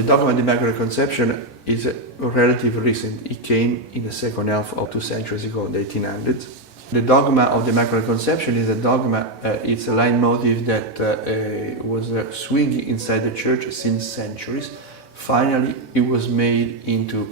The dogma of the Immaculate Conception is relatively recent. It came in the second half of 2 centuries ago, the 1800s. The dogma of the Immaculate Conception is a dogma, it's a leitmotif that was swinging inside the Church since centuries. Finally, it was made into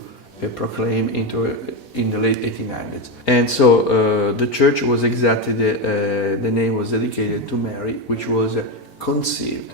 proclaimed in the late 1800s. And so the Church was exactly, the name was dedicated to Mary, which was conceived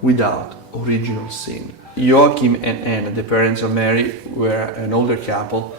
without original sin. Joachim and Anna, the parents of Mary, were an older couple,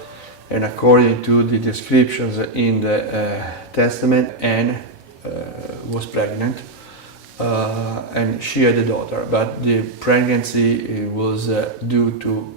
and according to the descriptions in the Testament, Anne was pregnant and she had a daughter, but the pregnancy was due to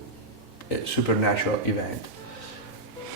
a supernatural event.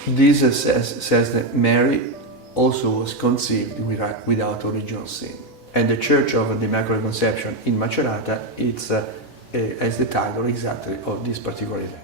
This says that Mary also was conceived without original sin. And the Church of the Immaculate Conception in Macerata, it's as the title exactly of this particular event.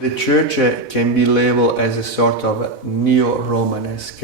The church can be labeled as a sort of neo-Romanesque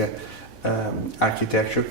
architecture.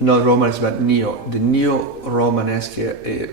Not Romanesque, but neo. The neo-Romanesque,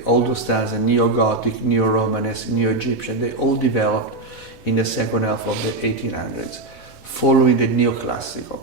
all those styles, neo-Gothic, neo-Romanesque, neo-Egyptian, they all developed in the second half of the 1800s, following the neoclassical.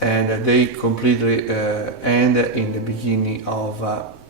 And they completely end in the beginning of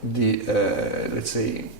let's say,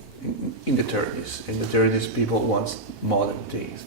in the 30s. In the 30s, people want modern things.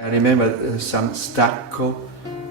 I remember some stucco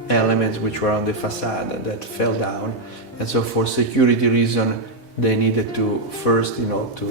elements which were on the facade that fell down, and so for security reason they needed to first, to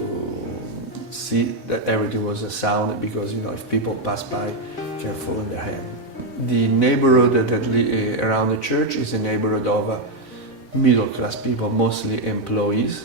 see that everything was sound, because if people pass by, careful in their hand. The neighborhood that around the church is a neighborhood of middle-class people, mostly employees.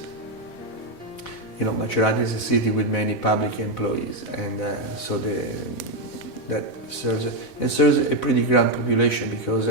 Macerata is a city with many public employees, and so that serves a pretty grand population, because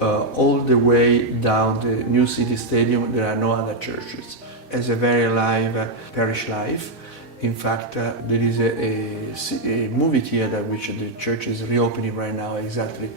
all the way down the new city stadium there are no other churches. It's a very alive parish life. In fact, there is a movie theater which the church is reopening right now, exactly,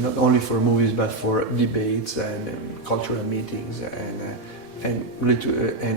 not only for movies but for debates and cultural meetings and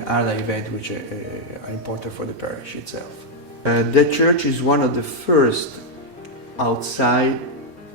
other events which are important for the parish itself. The church is one of the first outside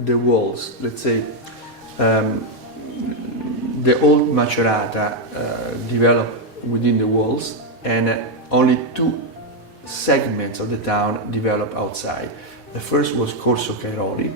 the walls. Let's say the old Macerata developed within the walls, and only 2 segments of the town developed outside. The first was Corso Cairoli,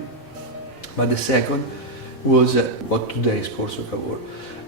but the second was what today is Corso Cavour.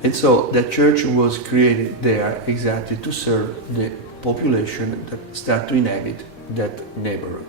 And so the church was created there exactly to serve the population that start to inhabit that neighborhood.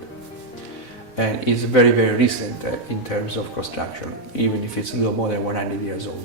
And it's very, very recent in terms of construction, even if it's a little more than 100 years old.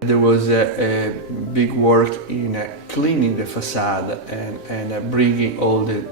There was a big work in cleaning the facade and bringing all the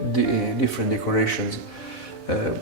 different decorations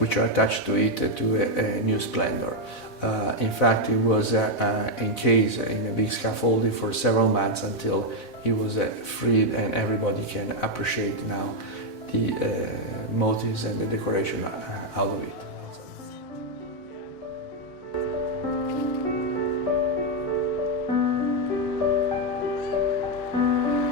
which are attached to it to a new splendor. In fact, it was encased in a big scaffolding for several months until it was freed, and everybody can appreciate now the motives and the decoration out of it.